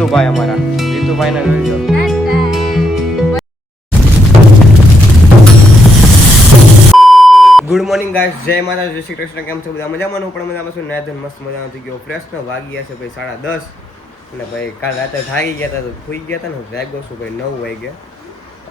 જીતુભાઈ અમારા જીતુભાઈને જોઈ લો. Good morning guys, જય માતા, જય શ્રી કૃષ્ણ. કેમ છો બધા? મજામાં? હું પણ મજામાં છું. નાયધન મસ્ત મજામાં થઈ ગયો પ્રશ્ન વાગી ગયા છે ભાઈ 10:30 અને ભાઈ કાલ રાતે થાકી ગયા હતા તો સુઈ ગયા હતા ને જાગ્યો છું ભાઈ 9 વાગે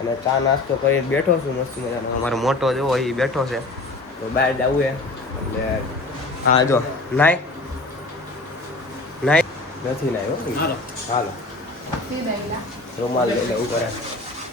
અને ચા નાસ્તો કરીને બેઠો છું મસ્ત મજાનો. અમારો મોટો જેવો એ બેઠો છે તો બહાર જવું એટલે હા જો નાય નથી નાયો હાલો રૂમાલ લઈ લેવું પડે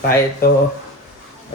ભાઈ. તો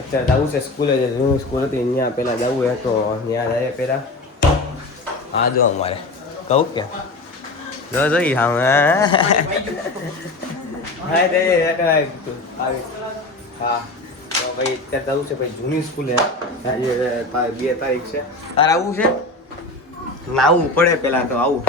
અત્યારે જવું છે સ્કૂલે, જે જૂની સ્કૂલ હતી ત્યાં પહેલાં જવું હોય તો ત્યાં જઈએ પહેલાં. હા જો અમારે કહું કે જો જોઈ હા હા તે આવી હા તો ભાઈ અત્યારે જવું છે ભાઈ જૂની સ્કૂલે. 2 તારીખ છે. તારે આવવું છે? નાવું પડે પહેલાં તો આવું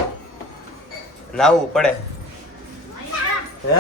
નાવું પડે હે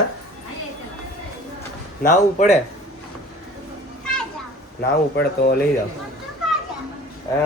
નાવું પડે નાવું પડે તો લઈ જાઓ.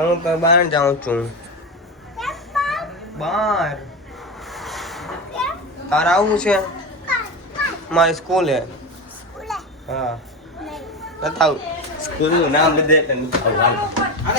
હું તો બહાર જાઉં છું બહાર. તારે આવવું છે મારી સ્કૂલે? હા બતાવ સ્કૂલનું નામ લીધે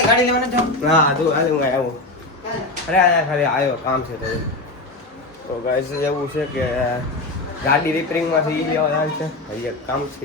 ગાડી લેવાને જાઉં. હા તું હાલે હું આવું. અરે ખાલી આવ્યો કામ છે તો ગાઈસ એવું છે કે ગાડી રિપેરિંગમાંથી લેવા જવાનું છે ભાઈ, એક કામ છે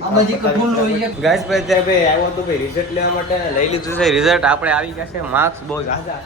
ગાઈસ. ભાઈ ત્યાં ભાઈ આવ્યો તો ભાઈ રિઝલ્ટ લેવા માટે લઈ લીધું છે રિઝલ્ટ. આપણે આવી ગયા છે, માર્ક્સ બહુ ઝાઝા.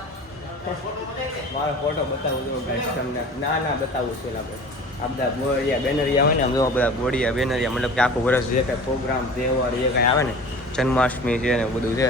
મારો ફોટો બતાવું જો ગાઈસ તમને. ના બતાવું છે આપણે આ બધા બોડિયા બેનરિયા હોય ને આમ જો બધા બોડિયા બેનરિયા મતલબ કે આખું વર્ષ જે કાંઈ પ્રોગ્રામ તહેવાર એ કાંઈ આવે ને જન્માષ્ટમી છે ને બધું છે.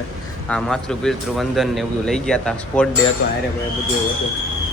આ માતૃ પિતૃ વંદન ને બધું લઈ ગયા હતા. સ્પોર્ટ ડે હતો હારે બધું હતું.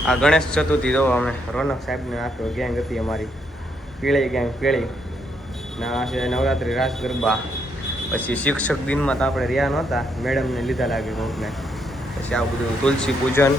આ ગણેશ ચતુર્થી જો અમે રોનક સાહેબને આખો ગેંગ હતી અમારી, પીળી ગેંગ પીળી ના છે. નવરાત્રિ રાસ ગરબા, પછી શિક્ષક દિનમાં તો આપણે રહ્યા નહોતા, મેડમને લીધા લાગે કોકને. પછી આવું બધું તુલસી પૂજન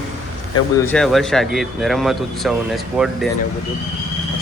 એવું બધું છે, વર્ષા ગીત ને રમત ઉત્સવ ને સ્પોર્ટ ડે ને એવું બધું.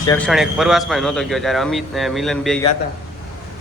શૈક્ષણિક પ્રવાસમાં નહોતો ગયો જ્યારે અમિત ને મિલન બે ગયા હતા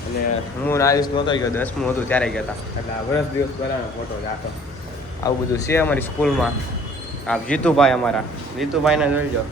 અને હું આયુષ નહોતો ગયો, 10મું હતું ત્યારે ગયા હતા. એટલે આ વર્ષ દિવસ પહેલાંનો ફોટો જ આખો. આવું બધું છે અમારી સ્કૂલમાં. આપ જીતુભાઈ અમારા જીતુભાઈને જોઈ લો.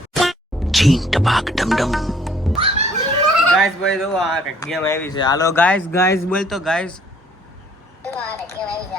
ગાઈસ ભાઈ જો આ ગેમ આવી છે. હાલો ગાઈસ ગાઈસ બોલ તો ગાઈસ.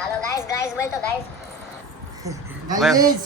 હાલો ગાઈસ ગાઈસ બોલ તો ગાઈસ. ગાઈસ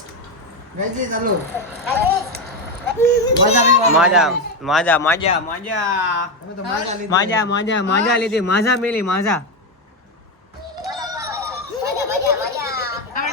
ગાઈસ હાલો. માજા માજા માજા માજા માજા માજા માજા લીધી માજા મેલી માજા.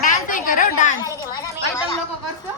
ડાન્સ નહીં કરો, ડાન્સ તમે લોકો કરશો?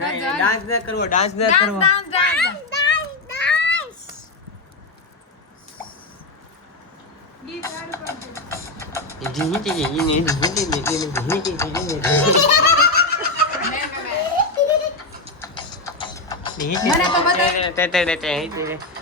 નહીં ડાન્સ ન કરવો, ડાન્સ ન કરવો.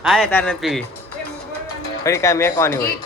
અરે તાર નથી પીવી ફરી કાંઈ મેકવાની હોય.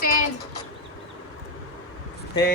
એ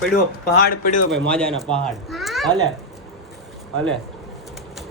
પડ્યો પહાડ પડ્યો ભાઈ, માજાના પહાડ. હલે હલે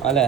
હલે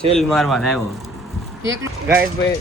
ચીલ મારવા આવ્યો ગાઈસ ભાઈ.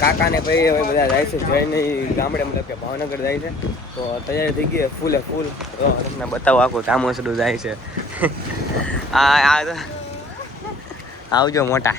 કાકા ને ભાઈ હવે બધા જાય છે જઈને ગામડે, મતલબ કે ભાવનગર જાય છે. તો તૈયારી થઈ ગઈ ફૂલે ફૂલ. તમને બતાવો આખું ચામોસડું જાય છે. આવજો મોટા.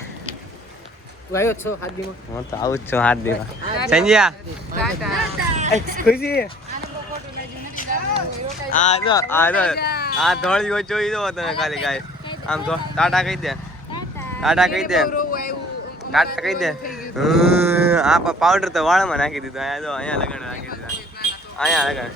તું આવ્યો છો હાથ દીમાં? હું તો આવું જ છું હાથ દીમાં. સંજ્યા ખુશી આ ધોળી જોઈ દો તમે ખાલી ગાય. આમ તો ટાટા કહી દે, ટાટા કહી દે, ટાટા કહી દે. આ પાવડર તો વાળમાં નાખી દીધો. અહીંયા જો અહીંયા લગાડ નાખી દીધા, અહીંયા લગાડ.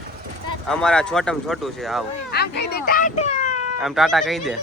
અમારા છોટમ છોટું છે. આવું આમ ટાટા કહી દે.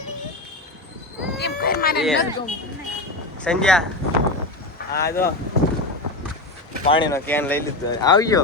સંજ્યા હા જો પાણીનો કેન લઈ લીધો. આવજો.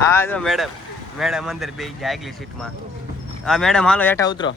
હા જો મેડમ અંદર બે ગયા આગલી સીટમાં. હા મેડમ હાલો હેઠા ઉતરો,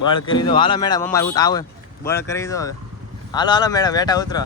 બળ કરી દો. હાલો મેડમ અમારે આવે બળ કરી દો. હાલો હાલો મેડમ હેઠા ઉતરો,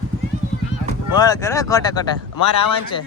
બળ કરે કોટે કોટે. મારે આવવાનું છે.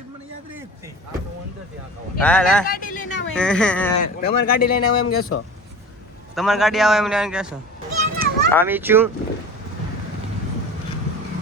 હા તમારી ગાડી લઈને આવો એમ કહેશો? તમારી ગાડી આવે એમ કહેશો? આવી છું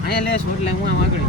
અહીંયા લેશું એટલે હું આમ આગળ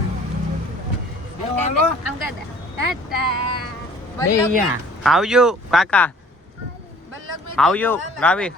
આવજો કાકા, આવજો રાવી,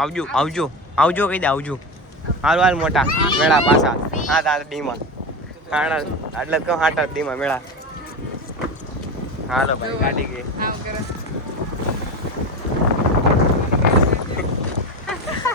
આવજો આવજો આવજો કહી દે આવજો. હાલ મોટા મેળા પાછા હા દાદા ડીમાં એટલે જ કહું 8 ડીમાં મેળા હાલો ભાઈ ગાડી ગઈ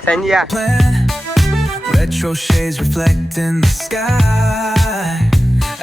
સંજ્યા Retro shades reflecting the sky.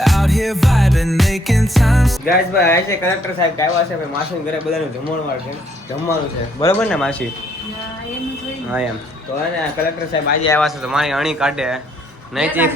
Out here vibing, making time. Guys ભાઈ આ છે કલેક્ટર સાહેબ આવ્યા છે ભાઈ માસી ઘરે બધાનું જમણવાર છે જમવાનું છે બરોબર ને માસી હા એમ તો હે ને કલેક્ટર સાહેબ આજે આવ્યા છે તો મારી અણી કાઢે નૈતિક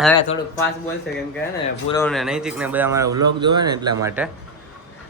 હવે થોડુંક ફાસ્ટ બોલશે કેમ કે હે ને પૂરવ ને નૈતિક ને બધા મારા વ્લોગ જોવે ને એટલા માટે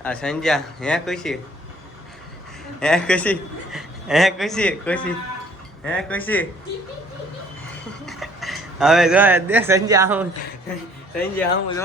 આ સંજ્યા હે ખુશી ખુશી હવે જો દે સંજ્યા હું જો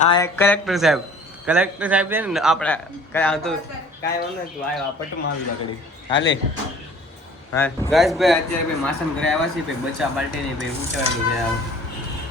આ એક કલેક્ટર સાહેબ છે ને આપણે કાંઈ વાંધો તું આવ્યો પટમાં આવી લકડી હાલે હા ગાઈસ ભાઈ અત્યારે ભાઈ માસન ઘરે આવ્યા છે ભાઈ બચ્ચા બાલ્ટી ની ભાઈ ઉચાવેલું છે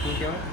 શું કહેવાય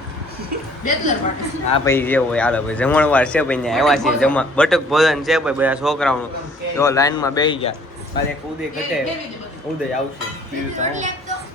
હા ભાઈ જે હોય હાલો ભાઈ જમણવાર છે ભાઈ ત્યાં આવ્યા છે જમવા બટક ભોજન છે ભાઈ બધા છોકરાઓનું જો લાઈનમાં બેસી ગયા કાલે એક ઉદય ઘટે ઉદય આવશે બીજું તો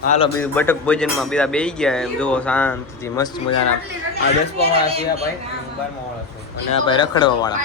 હાલો બીજું બટક ભોજનમાં બીજા બેસી ગયા એમ જુઓ શાંતિથી મસ્ત મજાના આ 10મા વાળા છે ભાઈ 12મા વાળા છે અને આ ભાઈ રખડવા વાળા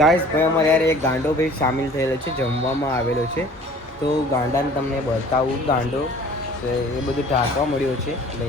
ગાઈસ ભાઈ અમારે યાર એક ગાંડો ભાઈ સામેલ થયેલો છે જમવામાં આવેલો છે તો ગાંડાને તમને બતાવું ગાંડો એ બધું ઢાંકવા મળ્યો છે એટલે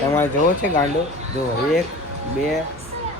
તમારે જોવો છે ગાંડો જો 1 2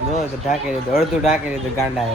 જો ઢાંકી દીધું અડધું ઢાંકી દીધું ગાંડા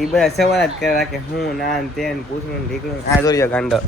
એ બધા સવાલ જ કરે રાખે હું ના તેન પૂછવું નીકળું આ જોઈ ગાંડો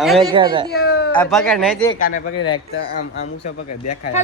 અમે કહેતા આ પકડ નહીં દે કાને પકડી રાખતા આમ મુસા પકડ દેખાય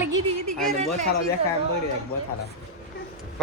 અને બોથાળો દેખાય આમ પકડી રાખ બોથાળો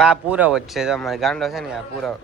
આ પૂરવ જ છે તમારે ગાંડો છે ને આ પૂરવ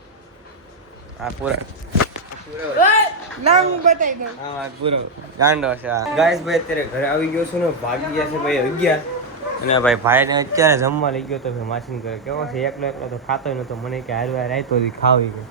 ગાંડો છે ગાઈસ ભાઈ અત્યારે ઘરે આવી ગયો છું ને ભાગી ગયા છે ભાઈ 11 અને ભાઈ ને અત્યારે જમવા લઈ ગયો તો ભાઈ માસીને ઘરે કેવો છે એકલો તો ખાતો નતો મને કે હારવાર રાયતો દી ખાવી ગયો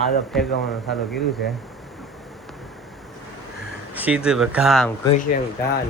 આ તો ફેરવાનું ચાલુ કીધું છે સીધું ઘામ ઘસણ ઘાન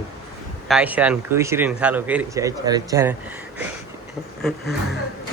કાયશાન કુશરીને ચાલુ કરી છે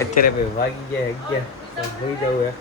અત્યારે ભાઈ વાગી ગયા 11 ભૂઈ જવું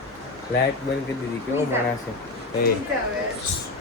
લાઈટ બંધ કરી દીધી કેવો માણસ છે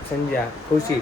સંજ્યા ખુશી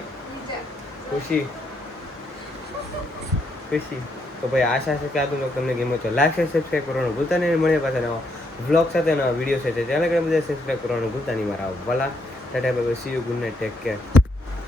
તો ભાઈ આશા છે કે આ બ્લોગ તમને ગમ્યો તો લાઈક અને સબસ્ક્રાઈબ કરવાનું ભૂલતા નહીં મળે પાછા નવા બ્લોગ સાથે નવા વિડીયો સાથે ચેનલ કે બધા સબસ્ક્રાઈબ કરવાનું ભૂલતા નહીં મારા વાલા Tata bye see you good night take care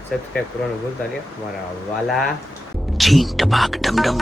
subscribe કરવાનું ભૂલતા નહીં મારા વાલા Ching tabak dum dum.